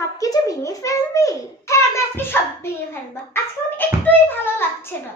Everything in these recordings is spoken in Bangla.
সবকিছু ভেঙে ফেলবি? হ্যাঁ, আমি আজকে সব ভেঙে ফেলবো। আজকে আমার একটুই ভালো লাগছে না।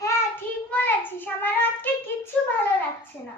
হ্যাঁ, ঠিক বলেছিস, আমারও আজকে কিচ্ছু ভালো লাগছে না।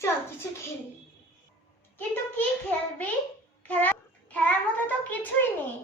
চল কিছু খেলি। কিন্তু কি খেলবি? খেলার মতো তো কিছুই নেই।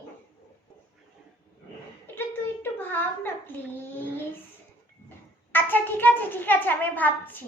এটা তুই একটু ভাব না প্লিজ। আচ্ছা ঠিক আছে আমি ভাবছি।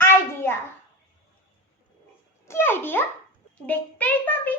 আইডিয়া। কি আইডিয়া? দেখতেই পাবি।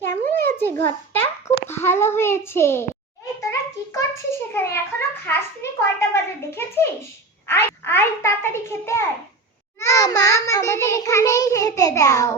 কেমন হয়েছে ঘরটা? খুব ভালো হয়েছে। এই তোরা কি করছিস এখানে? এখনো খাসনি? কয়টা বাজে দেখেছিস? আয় আয় তাড়াতাড়ি খেতে আয়। না মা, আমাদের এখানেই খেতে দাও।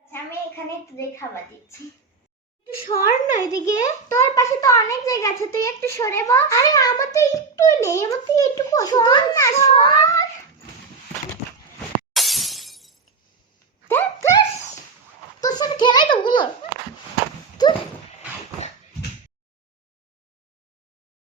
আচ্ছা আমি এখানে তোদের খাবার দিচ্ছি। একটু সর না এদিকে। তোর পাশে তো অনেক জায়গা আছে, তুই একটু সরে বস। আরে আমার তো